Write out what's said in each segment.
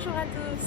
Bonjour à tous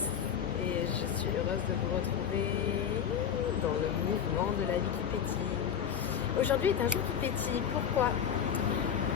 et je suis heureuse de vous retrouver dans le mouvement de la vie qui pétille. Aujourd'hui est un jour qui pétille. Pourquoi?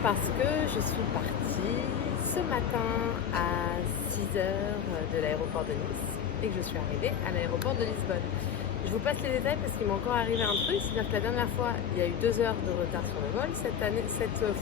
Parce que je suis partie ce matin à 6 heures de l'aéroport de Nice et que je suis arrivée à l'aéroport de Lisbonne. Je vous passe les détails parce qu'il m'est encore arrivé un truc, c'est-à-dire que la dernière fois, il y a eu 2 heures de retard sur le vol. Cette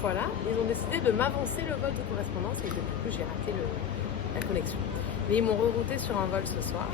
fois-là, ils ont décidé de m'avancer le vol de correspondance et depuis coup, j'ai raté la connexion. Mais ils m'ont rerouté sur un vol ce soir.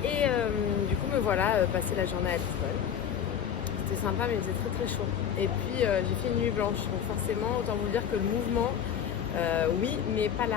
Et du coup, me voilà passer la journée à Lisbonne. C'était sympa, mais il faisait très très chaud. Et puis, j'ai fait une nuit blanche. Donc forcément, autant vous dire que le mouvement, oui, mais pas là.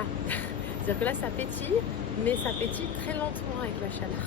C'est-à-dire que là, ça pétille, mais ça pétille très lentement avec la chaleur.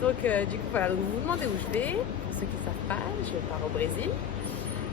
Donc, du coup, voilà. Donc, vous vous demandez où je vais. Pour ceux qui ne savent pas, je pars au Brésil.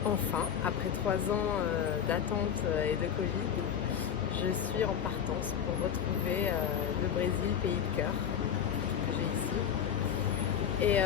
Enfin, après 3 ans d'attente et de Covid, je suis en partance pour retrouver le Brésil, pays de cœur, que j'ai ici. Et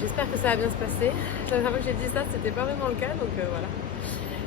j'espère que ça va bien se passer. La dernière fois que j'ai dit ça, c'était pas vraiment le cas, donc voilà.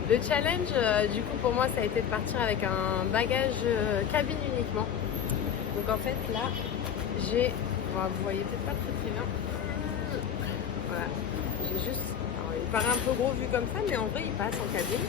Le challenge, du coup, pour moi, ça a été de partir avec un bagage cabine uniquement. Donc en fait, là, j'ai... vous voyez peut-être pas très bien. Voilà. J'ai juste... Alors, il paraît un peu gros vu comme ça, mais en vrai, il passe en cabine.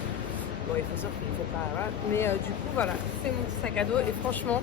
Bon, il faut sûr qu'il ne faut pas... Voilà. Mais du coup, voilà, c'est mon petit sac à dos. Et franchement,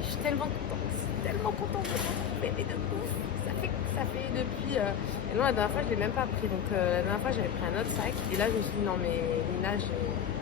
je suis tellement contente. Tellement contente de me retrouver. Mais de ouf. Ça fait depuis... Et non, la dernière fois, je ne l'ai même pas pris. Donc, la dernière fois, j'avais pris un autre sac. Et là, je me suis dit, non, mais Lina,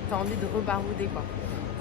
t'as envie de rebarouder, quoi.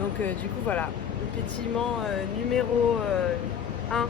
Donc, du coup, voilà. Le pétillement numéro 1.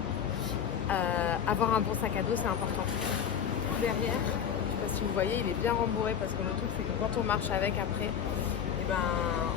Avoir un bon sac à dos, c'est important. Derrière, je ne sais pas si vous voyez, il est bien rembourré parce que le truc, c'est que quand on marche avec après, et ben,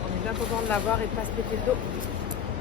on est bien content de l'avoir et de ne pas se péter le dos.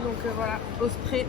Donc voilà, au spray,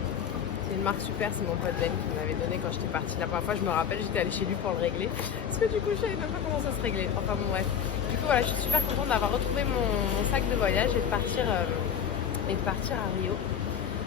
c'est une marque super, c'est mon pote Ben qui m'avait donné quand j'étais partie. La première fois, je me rappelle, j'étais allée chez lui pour le régler. Parce que du coup, je savais même pas comment ça se réglait. Enfin bon, bref. Du coup, voilà, je suis super contente d'avoir retrouvé mon sac de voyage et de partir à Rio.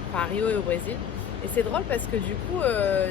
Enfin, à Rio et au Brésil. Et c'est drôle parce que du coup,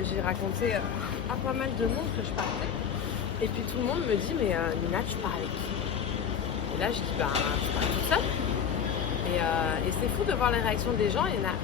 j'ai raconté à pas mal de monde que je partais. Et puis tout le monde me dit, mais Lina, tu pars avec qui? Et là, je dis, bah, je pars toute seule. Et c'est fou de voir les réactions des gens. Il y en a,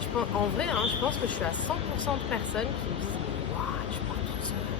je pense, en vrai, hein, je pense que je suis à 100% de personnes qui me disent, waouh, tu pars toute seule.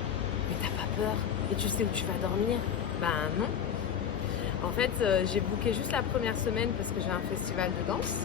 Mais t'as pas peur? Et tu sais où tu vas dormir? Ben non. En fait, j'ai booké juste la première semaine parce que j'ai un festival de danse.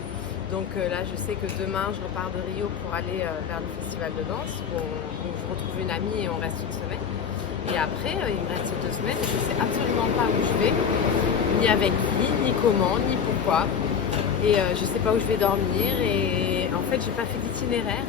Donc là, je sais que demain, je repars de Rio pour aller vers le festival de danse où je retrouve une amie et on reste une semaine. Et après, il me reste 2 semaines. Je ne sais absolument pas où je vais, ni avec qui, ni comment, ni pourquoi. Et je ne sais pas où je vais dormir. Et en fait, j'ai pas fait d'itinéraire.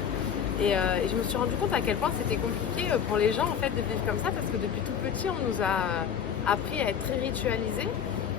Et je me suis rendu compte à quel point c'était compliqué pour les gens en fait de vivre comme ça parce que depuis tout petit, on nous a appris à être très ritualisés.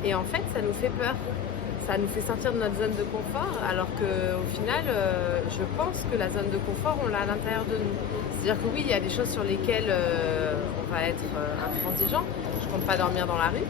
Et en fait, ça nous fait peur. Ça nous fait sortir de notre zone de confort, alors qu'au final, je pense que la zone de confort, on l'a à l'intérieur de nous. C'est-à-dire que oui, il y a des choses sur lesquelles on va être intransigeant. Je ne compte pas dormir dans la rue.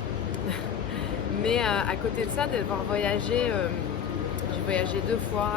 Mais à côté de ça, d'avoir voyagé, j'ai voyagé 2 fois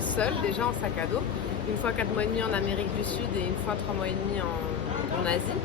seule, déjà en sac à dos. Une fois 4 mois et demi en Amérique du Sud et une fois 3 mois et demi en Asie.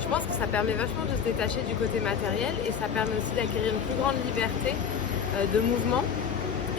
Je pense que ça permet vachement de se détacher du côté matériel et ça permet aussi d'acquérir une plus grande liberté de mouvement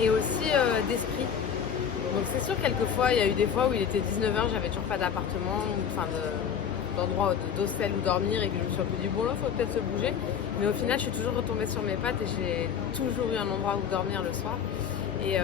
et aussi d'esprit. Donc c'est sûr, quelquefois, il y a eu des fois où il était 19h, j'avais toujours pas d'appartement, enfin d'endroit d'hostel où dormir et que je me suis un peu dit bon là, faut peut-être se bouger. Mais au final, je suis toujours retombée sur mes pattes et j'ai toujours eu un endroit où dormir le soir. Et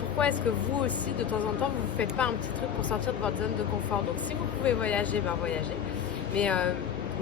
pourquoi est-ce que vous aussi, de temps en temps, vous ne faites pas un petit truc pour sortir de votre zone de confort? Donc si vous pouvez voyager, ben voyagez. Mais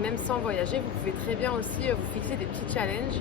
même sans voyager, vous pouvez très bien aussi vous fixer des petits challenges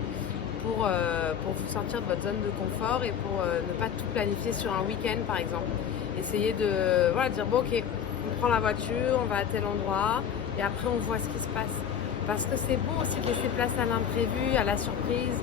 pour vous sortir de votre zone de confort et pour ne pas tout planifier sur un week-end par exemple. Essayez de dire bon ok, on prend la voiture, on va à tel endroit et après on voit ce qui se passe. Parce que c'est bon aussi de laisser place à l'imprévu, à la surprise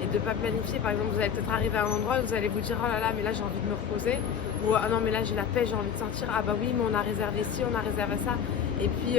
et de ne pas planifier. Par exemple, vous allez peut-être arriver à un endroit où vous allez vous dire oh là là mais là j'ai envie de me reposer ou ah non mais là j'ai la pêche, j'ai envie de sortir, ah bah oui mais on a réservé ci, on a réservé ça. Et puis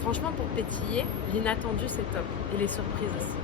franchement pour pétiller, l'inattendu c'est top et les surprises aussi.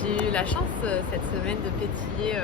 J'ai eu la chance cette semaine de pétiller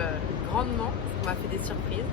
grandement. On m'a fait des surprises.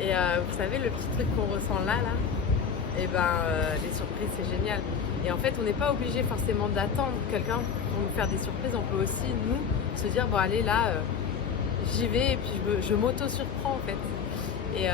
Et vous savez, le petit truc qu'on ressent là, et ben les surprises, c'est génial. Et en fait, on n'est pas obligé forcément d'attendre quelqu'un pour nous faire des surprises. On peut aussi, nous, se dire, bon allez là, j'y vais et puis je m'auto-surprends en fait. Et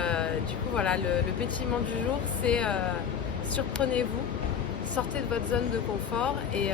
du coup, voilà, le pétillement du jour, c'est surprenez-vous, sortez de votre zone de confort et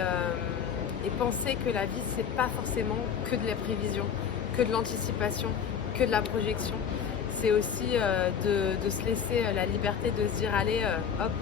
pensez que la vie, c'est pas forcément que de la prévision, que de l'anticipation, que de la projection. C'est aussi de se laisser la liberté de se dire allez, hop,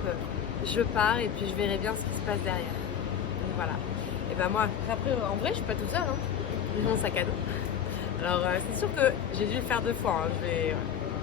je pars et puis je verrai bien ce qui se passe derrière. Donc voilà. Et ben moi, après, en vrai, je suis pas toute seule, hein. J'ai mon sac à dos. Alors c'est sûr que j'ai dû le faire 2 fois. Hein.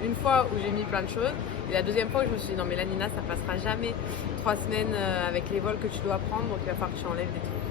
Une fois où j'ai mis plein de choses et la deuxième fois où je me suis dit non mais là Nina, ça passera jamais 3 semaines avec les vols que tu dois prendre, donc il va falloir que tu enlèves des trucs.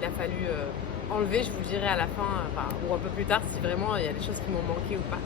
Il a fallu enlever, je vous le dirai à la fin, ou un peu plus tard si vraiment il y a des choses qui m'ont manqué ou pas.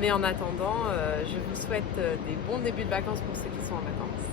Mais en attendant, je vous souhaite des bons débuts de vacances pour ceux qui sont en vacances.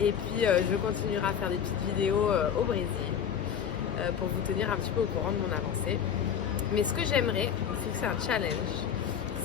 Et puis je continuerai à faire des petites vidéos au Brésil pour vous tenir un petit peu au courant de mon avancée. Mais ce que j'aimerais vous fixer un challenge,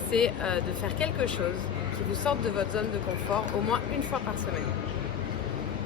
c'est de faire quelque chose qui vous sorte de votre zone de confort au moins une fois par semaine.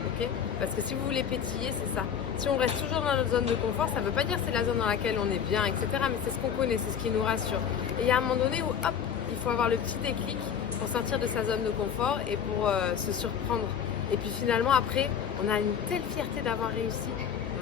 Ok ? Parce que si vous voulez pétiller, c'est ça. Si on reste toujours dans notre zone de confort, ça ne veut pas dire que c'est la zone dans laquelle on est bien, etc. Mais c'est ce qu'on connaît, c'est ce qui nous rassure. Et il y a un moment donné où, hop, il faut avoir le petit déclic pour sortir de sa zone de confort et pour se surprendre. Et puis finalement, après, on a une telle fierté d'avoir réussi.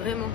Vraiment.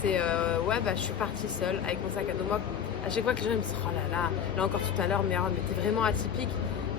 C'est, je suis partie seule avec mon sac à dos. Moi, à chaque fois que les gens me disent, oh là encore tout à l'heure, mais t'es vraiment atypique.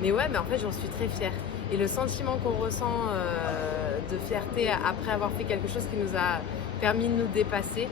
Mais ouais, mais en fait, j'en suis très fière. Et le sentiment qu'on ressent de fierté après avoir fait quelque chose qui nous a permis de nous dépasser,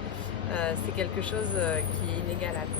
c'est quelque chose qui est inégalable.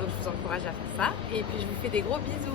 Donc je vous encourage à faire ça. Et puis je vous fais des gros bisous.